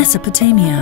Mesopotamia,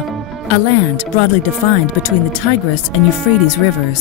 a land broadly defined between the Tigris and Euphrates rivers.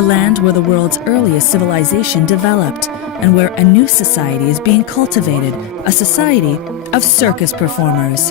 A land where the world's earliest civilization developed and where a new society is being cultivated, a society of circus performers.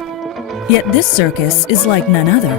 Yet this circus is like none other.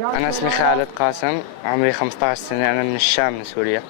أنا اسمي خالد قاسم، عمري 15 سنة، أنا من الشام من سوريا.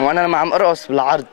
وأنا لما عم أرقص بالعرض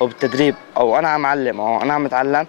أو بالتدريب أو أنا عم أعلم أو أنا عم أتعلم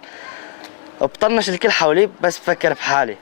بطنش الكل حولي بس بفكر بحالي.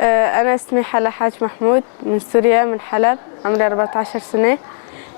أنا اسمي حلا حاج محمود من سوريا من حلب، عمري 14 سنة.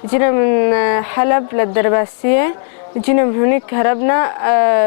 جينا من حلب للدرباسية، جينا من هناك هربنا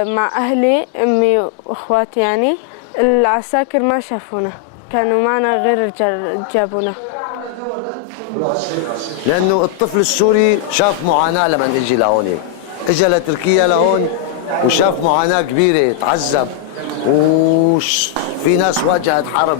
مع أهلي أمي وأخواتي يعني. العساكر ما شافونا، كانوا معنا غير رجال جابونا. لأنه الطفل السوري شاف معاناة لما اجى لهون، اجى لتركيا لهون وشاف معاناة كبيرة، تعذب، وفي ناس واجهت حرب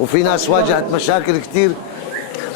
وفي ناس واجهت مشاكل كثير.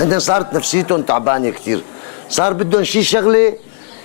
عندنا صارت نفسيتهم تعبانة كثير، صار بدهم شي شغلة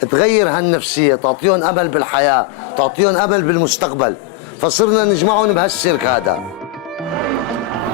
تغير هالنفسية، تعطيهم أمل بالحياة، تعطيهم أمل بالمستقبل، فصرنا نجمعهم بهالسيرك هذا.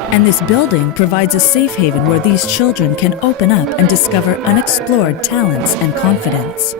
And this building provides a safe haven where these children can open up and discover unexplored talents and confidence.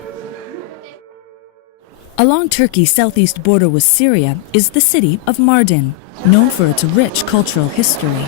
Along Turkey's southeast border with Syria is the city of Mardin, known for its rich cultural history.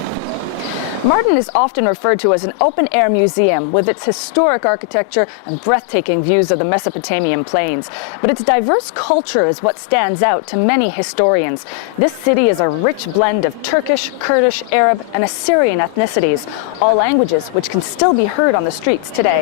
Mardin is often referred to as an open-air museum with its historic architecture and breathtaking views of the Mesopotamian plains. But its diverse culture is what stands out to many historians. This city is a rich blend of Turkish, Kurdish, Arab, and Assyrian ethnicities, all languages which can still be heard on the streets today.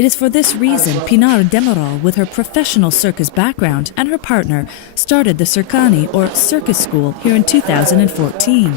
It is for this reason Pinar Demiral, with her professional circus background, and her partner started the Circani, or Circus School, here in 2014.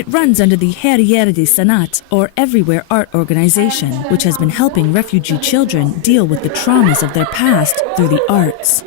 It runs under the Her Yerdi Sanat, or Everywhere Art Organization, which has been helping refugee children deal with the traumas of their past through the arts.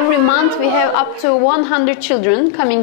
Every month we have up to 100 children coming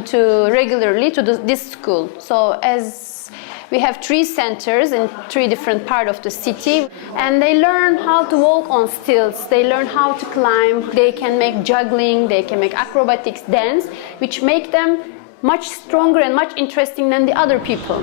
regularly to this school. So we have 3 centers in 3 different parts of the city, and they learn how to walk on stilts, they learn how to climb, they can make juggling, they can make acrobatics, dance, which make them much stronger and much interesting than the other people.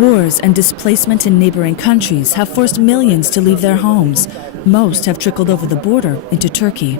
Wars and displacement in neighboring countries have forced millions to leave their homes. Most have trickled over the border into Turkey.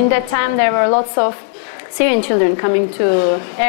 In that time there were lots of Syrian children coming to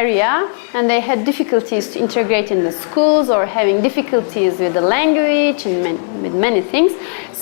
area, and they had difficulties to integrate in the schools or having difficulties with the language and with many things.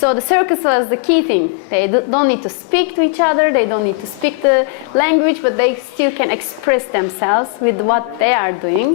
So the circus was the key thing. They don't need to speak to each other, they don't need to speak the language, but they still can express themselves with what they are doing.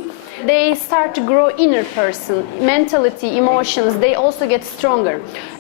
They start to grow inner person, mentality, emotions, they also get stronger.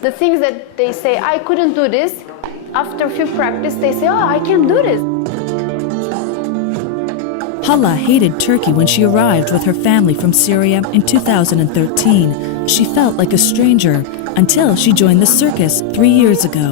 The things that they say, I couldn't do this, after a few practice they say, oh, I can do this. Hala hated Turkey when she arrived with her family from Syria in 2013. She felt like a stranger until she joined the circus 3 years ago.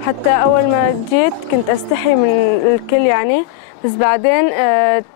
حتى أول ما جيت كنت أستحي من الكل يعني، بس بعدين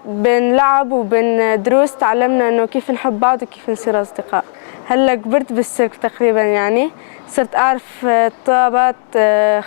بين لعب وبين دروس تعلمنا إنه كيف نحب بعض وكيف نصير أصدقاء. هلا كبرت بالسيرك تقريبا يعني، صرت أعرف طابات،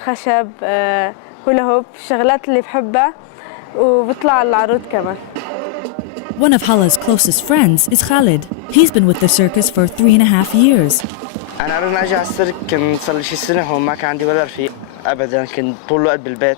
خشب، هولا هوب، الشغلات اللي بحبها. One of Hala's closest friends is Khalid. He's been with the circus for 3.5 years. أنا قبل ما أجي على السيرك كنت صار لي شي سنة هون، ما كان عندي ولا رفيق أبداً، كنت طول الوقت بالبيت.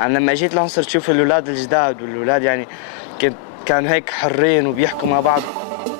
أنا لما جيت لهون صرت شوف الأولاد الجداد والأولاد يعني كانوا هيك حرين وبيحكوا مع بعض.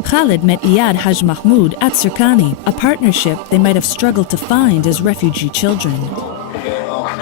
Khalid met Iyad Haj Mahmoud at Circani, a partnership they might have struggled to find as refugee children.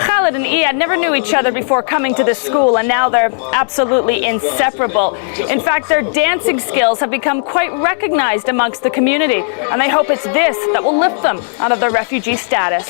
Khalid and Iyad never knew each other before coming to this school, and now they're absolutely inseparable. In fact, their dancing skills have become quite recognized amongst the community, and they hope it's this that will lift them out of their refugee status.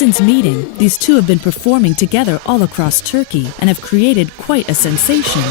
Since meeting, these two have been performing together all across Turkey and have created quite a sensation.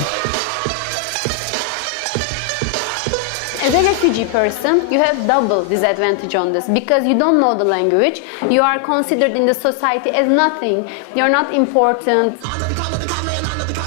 As a refugee person, you have double disadvantage on this because you don't know the language, you are considered in the society as nothing, you're not important.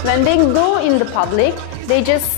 When they go in the public, they just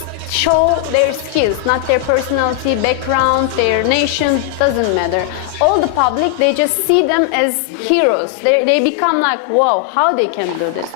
show their skills, not their personality, background, their nation, doesn't matter. All the public, they just see them as heroes. They become like, wow, how they can do this?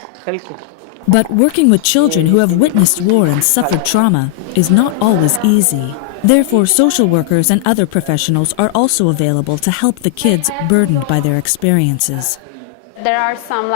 But working with children who have witnessed war and suffered trauma is not always easy. Therefore, social workers and other professionals are also available to help the kids burdened by their experiences. There are some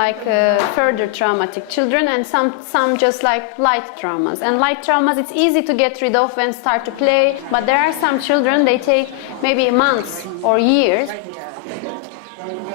further traumatic children and some just like light traumas. And light traumas, it's easy to get rid of and start to play. But there are some children, they take maybe months or years.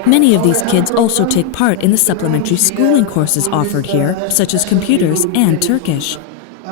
Many of these kids also take part in the supplementary schooling courses offered here, such as computers and Turkish.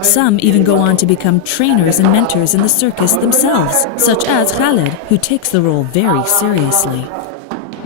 Some even go on to become trainers and mentors in the circus themselves, such as Khalid, who takes the role very seriously.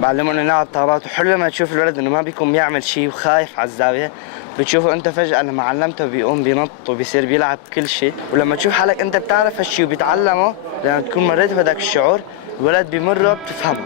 بعلمهم نلعب طابات وحلو لما تشوف الولد انه ما بيكون بيعمل شيء وخايف على الزاويه بتشوفه انت فجاه لما علمته بيقوم بينط وبيصير بيلعب كل شيء ولما تشوف حالك انت بتعرف هالشيء وبتعلمه لما تكون مريت بهذاك الشعور الولد بيمره بتفهمه.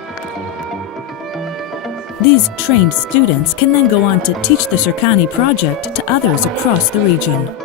These trained students can then go on to teach the Circani project to others across the region.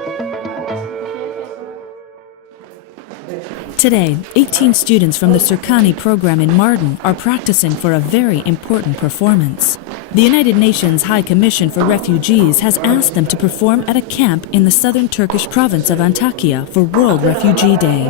Today, 18 students from the Circani program in Mardin are practicing for a very important performance. The United Nations High Commission for Refugees has asked them to perform at a camp in the southern Turkish province of Antakya for World Refugee Day.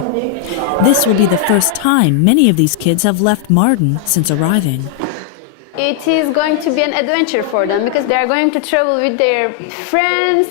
This will be the first time many of these kids have left Mardin since arriving. It is going to be an adventure for them because they are going to travel with their friends,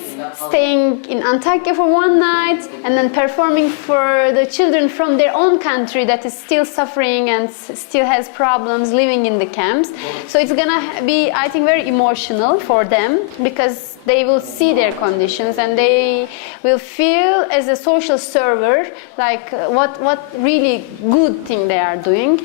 staying in Antakya for one night, and then performing for the children from their own country that is still suffering and still has problems living in the camps. So it's gonna be, I think, very emotional for them because they will see their conditions and they will feel as a social server like what really good thing they are doing.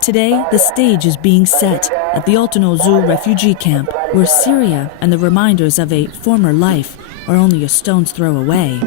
Today, the stage is being set at the Altınözü refugee camp, where Syria and the reminders of a former life are only a stone's throw away.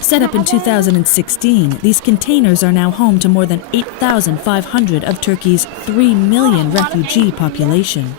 Set up in 2016, these containers are now home to more than 8,500 of Turkey's 3 million refugee population.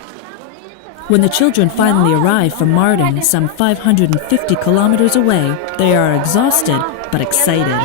When the children finally arrive from Mardin, some 550 kilometers away, they are exhausted but excited.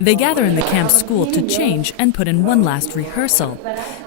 They gather in the camp school to change and put in one last rehearsal.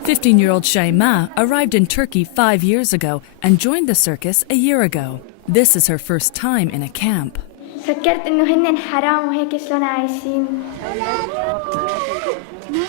15-year-old Shaima arrived in Turkey 5 years ago and joined the circus a year ago. This is her first time in a camp.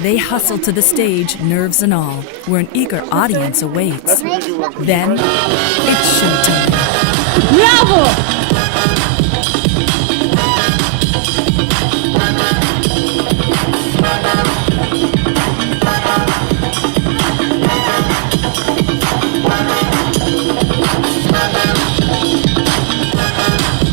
They hustle to the stage, nerves and all, where an eager audience awaits. Then, it's showtime. Bravo!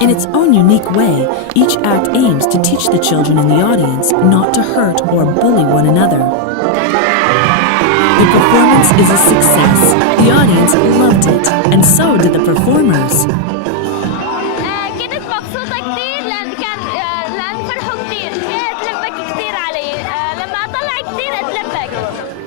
In its own unique way, each act aims to teach the children in the audience not to hurt or bully one another. The performance is a success. The audience loved it, and so did the performers.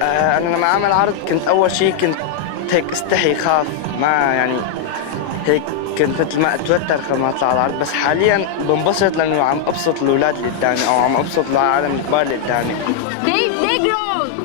أنا لما أعمل عرض كنت أول شيء كنت هيك استحي خاف ما يعني هيك كنت مثل ما اتوتر لما اطلع على العرض بس حاليا بنبسط لانه عم ابسط الاولاد اللي قدامي او عم ابسط العالم الكبار اللي قدامي.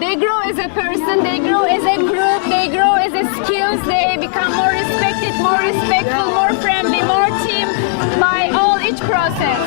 They grow as a person, they grow as a group, they grow as a skills, they become more respected, more respectful, more friendly, more team by all each process.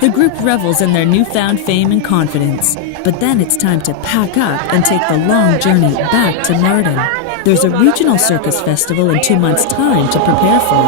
The group revels in their newfound fame and confidence, but then it's time to pack up and take the long journey back to Mardin. There's a regional circus festival in 2 months' time to prepare for.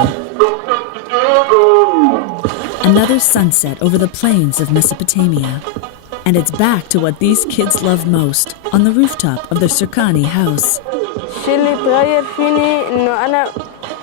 Another sunset over the plains of Mesopotamia. And it's back to what these kids love most, on the rooftop of the Circani house. الشيء اللي تغير فيني إنه أنا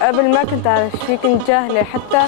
قبل ما كنت أعرف شيء كنت جاهلة حتى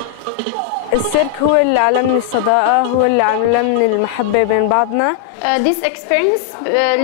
السيرك هو اللي علمني الصداقة هو اللي علمني المحبة بين بعضنا. This experience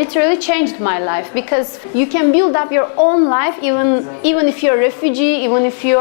literally changed my life because you can build up your own life even if you're a refugee, even if you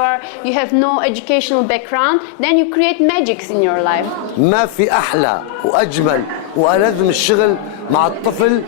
have no educational background, then you create magics in your life. ما في أحلى وأجمل وألذ من الشغل مع الطفل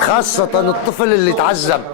خاصة الطفل اللي تعذب،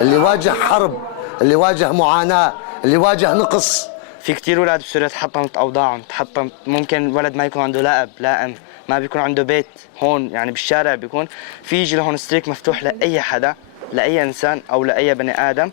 اللي واجه حرب، اللي واجه معاناة، اللي واجه نقص. في كتير أولاد بسوريا تحطمت أوضاعهم، تحطمت، ممكن ولد ما يكون عنده لا أب لا أم، ما بيكون عنده بيت هون، يعني بالشارع بيكون في يجي لهون ستريك مفتوح لأي حدا، لأي إنسان أو لأي بني آدم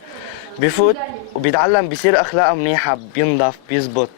بفوت وبيتعلم، بيصير أخلاقه منيحة، بينضف، بيزبط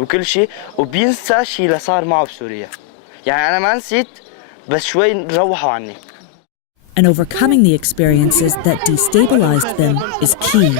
وكل شيء، وبينسى شيء اللي صار معه بسوريا. يعني أنا ما نسيت، بس شوي روحوا عني. And overcoming the experiences that destabilized them is key.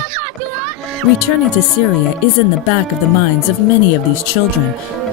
Returning to Syria is in the back of the minds of many of these children,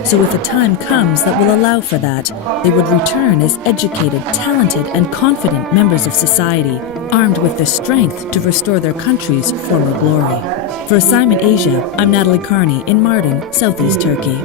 so if a time comes that will allow for that, they would return as educated, talented, and confident members of society, armed with the strength to restore their country's former glory. For Assignment Asia, I'm Natalie Carney in Mardin, southeast Turkey.